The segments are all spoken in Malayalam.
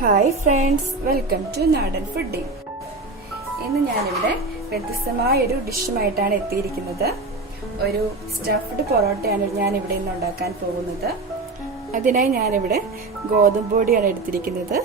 ഹായ് ഫ്രണ്ട്സ്, വെൽക്കം ടു നാടൻ ഫുഡി. ഇന്ന് ഞാനിവിടെ വ്യത്യസ്തമായൊരു ഡിഷുമായിട്ടാണ് എത്തിയിരിക്കുന്നത്. ഒരു സ്റ്റഫ്ഡ് പൊറോട്ടയാണ് ഞാനിവിടെ ഇന്ന് ഉണ്ടാക്കാൻ പോകുന്നത്. അതിനായി ഞാനിവിടെ ഗോതമ്പ് പൊടിയാണ് എടുത്തിരിക്കുന്നത്.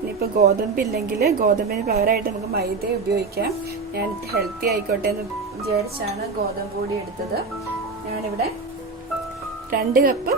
ഇനിയിപ്പോൾ ഗോതമ്പില്ലെങ്കിൽ ഗോതമ്പിന് പകരമായിട്ട് നമുക്ക് മൈദ ഉപയോഗിക്കാം. ഞാൻ ഹെൽത്തി ആയിക്കോട്ടെ എന്ന് വിചാരിച്ചാണ് ഗോതമ്പ് പൊടി എടുത്തത്. ഞാനിവിടെ 2 കപ്പ്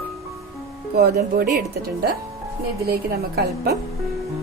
ഗോതമ്പ് പൊടി എടുത്തിട്ടുണ്ട്. ഇനി ഇതിലേക്ക് നമുക്ക് അല്പം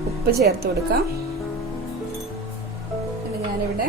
ഉപ്പ് ചേർത്ത് കൊടുക്കാം. പിന്നെ ഞാനിവിടെ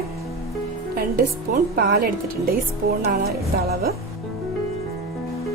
2 സ്പൂൺ പാലെടുത്തിട്ടുണ്ട്. ഈ സ്പൂണാണ് അളവ്.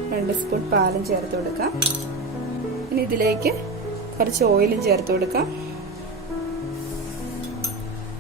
2 സ്പൂൺ പാലും ചേർത്ത് കൊടുക്കാം. ഇനി ഇതിലേക്ക് കുറച്ച് ഓയിലും ചേർത്ത് കൊടുക്കാം.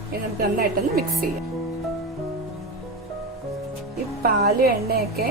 ഇനി നമുക്ക് നന്നായിട്ടൊന്ന് മിക്സ് ചെയ്യാം. ഈ പാലും എണ്ണയൊക്കെ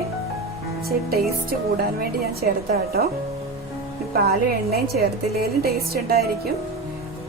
ഇച്ചിരി ടേസ്റ്റ് കൂടാൻ വേണ്ടി ഞാൻ ചേർത്ത കേട്ടോ. പാലും എണ്ണയും ചേർത്തില്ലെങ്കിലും ടേസ്റ്റ് ഉണ്ടായിരിക്കും.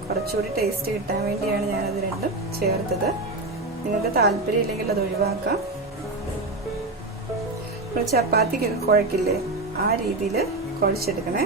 കുറച്ചുകൂടി ടേസ്റ്റ് കിട്ടാൻ വേണ്ടിയാണ് ഞാനത് രണ്ടും ചേർത്തത്. നിങ്ങൾക്ക് താല്പര്യം ഇല്ലെങ്കിൽ അത് ഒഴിവാക്കാം. നമ്മൾ ചപ്പാത്തിക്കൊക്കെ കുഴക്കില്ലേ, ആ രീതിയിൽ കുഴച്ചെടുക്കണേ.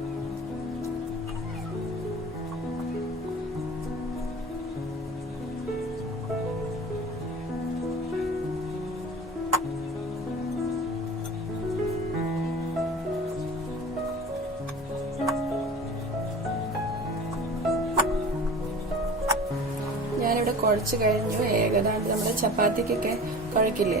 ഞാനിവിടെ കുഴച്ച് കഴിഞ്ഞു. ഏകദേശം നമ്മുടെ ചപ്പാത്തിക്കൊക്കെ കുഴക്കില്ലേ,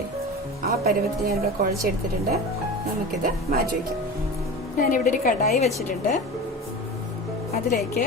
ആ പരുവത്തിൽ ഞാനിവിടെ കുഴച്ചെടുത്തിട്ടുണ്ട്. നമുക്കിത് മാറ്റി വയ്ക്കാം. ഞാനിവിടെ ഒരു കടായി വെച്ചിട്ടുണ്ട്. അതിലേക്ക്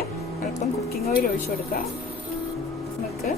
അല്പം കുക്കിംഗ് ഓയിൽ ഒഴിച്ചു കൊടുക്കാം. നമുക്ക്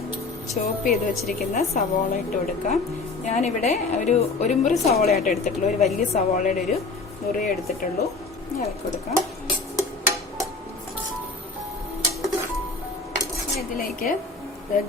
ചോപ്പ് ചെയ്ത് വെച്ചിരിക്കുന്ന സവാള ഇട്ട് കൊടുക്കാം. ഞാനിവിടെ ഒരു മുറി സവാളയായിട്ട് എടുത്തിട്ടുള്ളൂ. ഒരു വലിയ സവാളയുടെ ഒരു മുറി എടുത്തിട്ടുള്ളൂ. ഇറക്കി കൊടുക്കാം. ഇതിലേക്ക്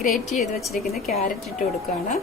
ഗ്രേറ്റ് ചെയ്ത് വെച്ചിരിക്കുന്ന ക്യാരറ്റ് ഇട്ട് കൊടുക്കുകയാണ്.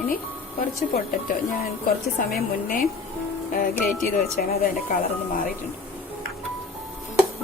ഇനി കുറച്ച് പൊട്ടറ്റോ ഞാൻ കുറച്ച് സമയം മുന്നേ ഗ്രേറ്റ് ചെയ്ത് വെച്ചാണ്. അത് അതിന്റെ കളറൊന്ന് മാറിയിട്ടുണ്ട്.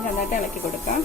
നന്നായിട്ട് ഇളക്കി കൊടുക്കാം.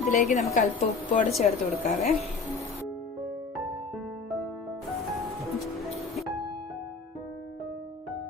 ഇതിലേക്ക് നമുക്ക് അല്പം ഉപ്പോടെ ചേർത്ത് കൊടുക്കാവേ.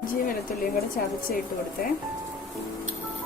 ഇഞ്ചിയും വെളുത്തുള്ളിയും കൂടെ ചതച്ച് ഇട്ട് കൊടുത്തേ.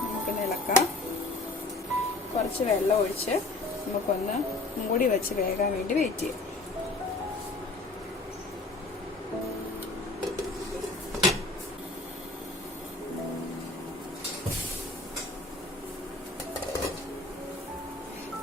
നമുക്കൊന്ന് ഇളക്കാം. കുറച്ച് വെള്ളം ഒഴിച്ച് നമുക്കൊന്ന് മൂടി വെച്ച് വേകാൻ വേണ്ടി വെയിറ്റ് ചെയ്യാം.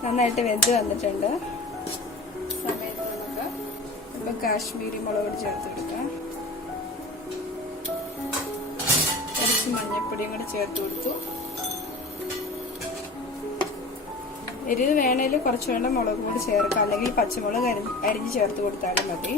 നന്നായിട്ട് വെന്ത് വന്നിട്ടുണ്ട്. സമയത്ത് നമുക്ക് ഇപ്പം കാശ്മീരി മുളക് പൊടി ചേർത്ത് കൊടുക്കാം. കുറച്ച് മഞ്ഞൾപ്പൊടിയും കൂടി ചേർത്ത് കൊടുത്തു. എരിവ് വേണേൽ കുറച്ച് വേണ്ട മുളക് പൊടി ചേർക്കാം, അല്ലെങ്കിൽ പച്ചമുളക് അരിഞ്ഞ് ചേർത്ത് കൊടുത്താലും മതി.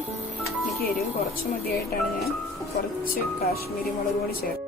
എനിക്ക് എരിവ് കുറച്ച് മതിയായിട്ടാണ് ഞാൻ കുറച്ച് കാശ്മീരി മുളക് പൊടി ചേർത്ത്.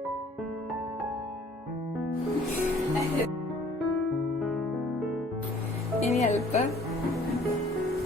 ഇനി അല്പം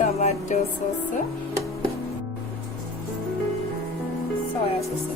ടൊമാറ്റോ സോസ്, സോയാ സോസ്.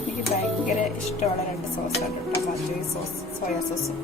എനിക്ക് ഭയങ്കര ഇഷ്ടമുള്ള 2 സോസാണ് ടൊമാറ്റോ സോസ്, സോയാ സോസ്.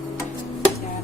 ഞാൻ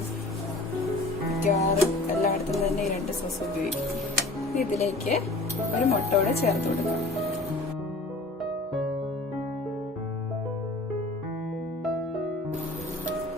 മിക്കവാറും എല്ലായിടത്തും തന്നെ ഈ 2 സോസ് ഉപയോഗിക്കും. ഇതിലേക്ക് ഒരു മുട്ട കൂടെ ചേർത്ത് കൊടുക്കാം.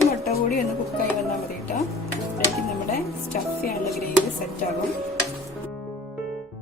മുട്ട കൂടി ഒന്ന് കുക്കായി വന്നാൽ മതി കേട്ടോ. അപ്പോഴേക്കും നമ്മുടെ സ്റ്റഫ് ചെയ്യാനുള്ള ഗ്രേവി സെറ്റ് ആകും.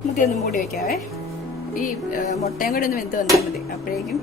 നമുക്കൊന്ന് മൂടി വയ്ക്കാവേ. ഈ മുട്ടയും കൂടി ഒന്ന് വെന്ത് വന്നാൽ മതി. അപ്പോഴേക്കും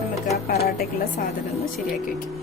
നമുക്ക് ആ പറാട്ടയ്ക്കുള്ള സാധനം ഒന്ന് ശരിയാക്കി വയ്ക്കാം.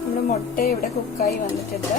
നമ്മുടെ മുട്ട ഇവിടെ കുക്കായി വന്നിട്ടുണ്ട്.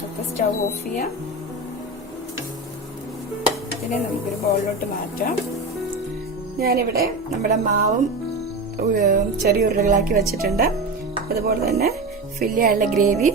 നമുക്ക് സ്റ്റവ് ഓഫ് ചെയ്യാം. പിന്നെ നമുക്കൊരു ബൗളിലോട്ട് മാറ്റാം. ഞാനിവിടെ നമ്മുടെ മാവും ചെറിയ ഉരുളകളാക്കി വെച്ചിട്ടുണ്ട്. അതുപോലെ തന്നെ ഫില്ല് ചെയ്യാനുള്ള ഗ്രേവി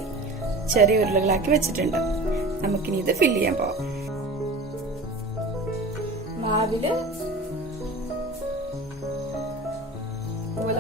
ചെറിയ ഉരുളകളാക്കി വെച്ചിട്ടുണ്ട്. നമുക്കിനി ഇത് ഫില്ല് ചെയ്യാൻ പോവാം.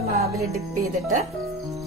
മാവില് ഡിപ്പ് ചെയ്തിട്ട്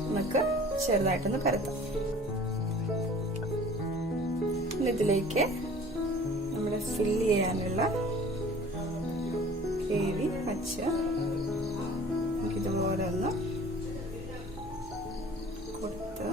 നമുക്ക് ചെറുതായിട്ടൊന്ന് പരത്താം. ഇതിലേക്ക് നമ്മുടെ ഫില്ല് ചെയ്യാനുള്ള ഗ്രേവി വച്ച് നമുക്കിതുപോലെ ഒന്ന് കൊടുത്ത്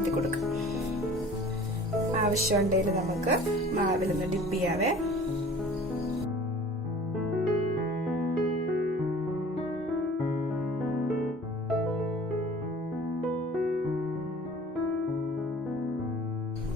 പരത്തി കൊടുക്കാം. ആവശ്യമുണ്ടെങ്കിൽ നമുക്ക് മാവിലൊന്ന് ഡിപ്പ് ചെയ്യാവേ.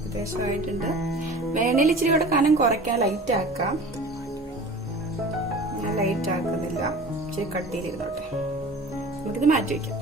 അത്യാവശ്യമായിട്ടുണ്ട്. വേണേൽ ഇച്ചിരി കൂടെ കനം കുറയ്ക്കാൻ, ലൈറ്റ് ആക്കാം. ഞാൻ ലൈറ്റ് ആക്കുന്നില്ല, ഇച്ചിരി കട്ടിയിലിരുന്നോട്ടെ. നമുക്കിത് മാറ്റി വയ്ക്കാം.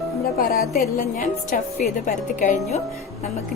നമ്മുടെ പറാത്ത എല്ലാം ഞാൻ സ്റ്റഫ് ചെയ്ത് പരത്തി കഴിഞ്ഞു.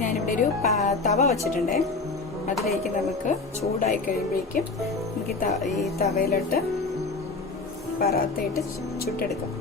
ഞാനിവിടെ ഒരു തവ വച്ചിട്ടുണ്ടേ. അതിലേക്ക് നമുക്ക് ചൂടായി കഴിയുമ്പോഴേക്കും നമുക്ക് ഈ തവയിലോട്ട് പറാത്ത ഇട്ട് ചുട്ടെടുക്കാം.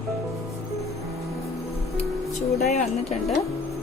ചൂടായി വന്നിട്ടുണ്ട്.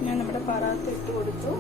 ഞാൻ നമ്മുടെ പറാത്ത ഇട്ട് കൊടുത്തു.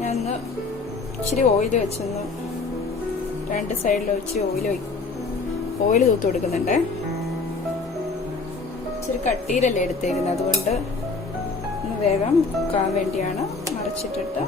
ഞാൻ ഇച്ചിരി ഓയിൽ വെച്ചൊന്നു രണ്ട് സൈഡിലും ഇച്ചിരി ഓയിൽ തൂത്ത് കൊടുക്കുന്നുണ്ട്. ഇച്ചിരി കട്ടിയിലല്ലേ എടുത്തേക്കുന്നത്, അതുകൊണ്ട് ഒന്ന് വേഗം കുക്കാൻ വേണ്ടിയാണ് മറിച്ചിട്ടിട്ട്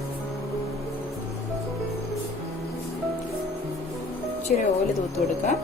ഇച്ചിരി ഓയിൽ തൂത്ത് കൊടുക്കാം.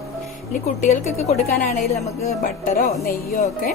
ഇനി കുട്ടികൾക്കൊക്കെ കൊടുക്കാനാണെങ്കിൽ നമുക്ക് ബട്ടറോ നെയ്യോ ഒക്കെ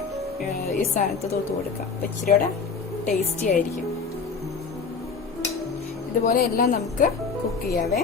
ഈ സ്ഥാനത്ത് തൂത്ത് കൊടുക്കാം. അപ്പൊ ഇച്ചിരിയോടെ ടേസ്റ്റി ആയിരിക്കും. ഇതുപോലെ എല്ലാം നമുക്ക് കുക്ക് ചെയ്യാവേ.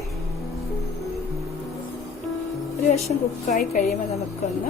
ഒരു വശം കുക്കായി കഴിയുമ്പോൾ നമുക്കൊന്ന്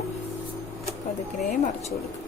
പതുക്കെ മറിച്ചു കൊടുക്കാം.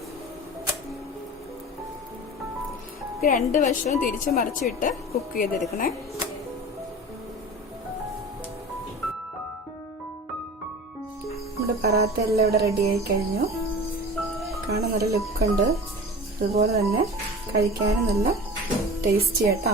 രണ്ട് വശവും തിരിച്ച് മറിച്ചിട്ട് കുക്ക് ചെയ്തെടുക്കണേ. നമ്മുടെ പറാത്ത എല്ലാം ഇവിടെ റെഡി ആയി കഴിഞ്ഞു. കാണാൻ നല്ല ലുക്കുണ്ട്. അതുപോലെ തന്നെ കഴിക്കാനും നല്ല ടേസ്റ്റി ആട്ടാ.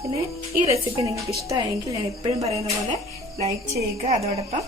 പിന്നെ ഈ റെസിപ്പി നിങ്ങൾക്ക് ഇഷ്ടമായെങ്കിൽ ഞാൻ എപ്പോഴും പറയുന്ന പോലെ ലൈക്ക് ചെയ്യുക. അതോടൊപ്പം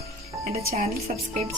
എൻ്റെ ചാനൽ സബ്സ്ക്രൈബ്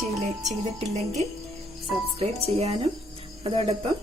ചെയ്തിട്ടില്ലെങ്കിൽ സബ്സ്ക്രൈബ് ചെയ്യാനും അതോടൊപ്പം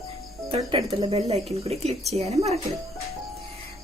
തൊട്ടടുത്തുള്ള ബെൽ ഐക്കൺ കൂടി ക്ലിക്ക് ചെയ്യാനും മറക്കരുത്.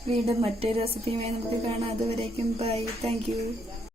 വീണ്ടും മറ്റൊരു റെസിപ്പിയുമായി നമുക്ക് കാണാം. അതുവരേക്കും ബൈ. Thank you.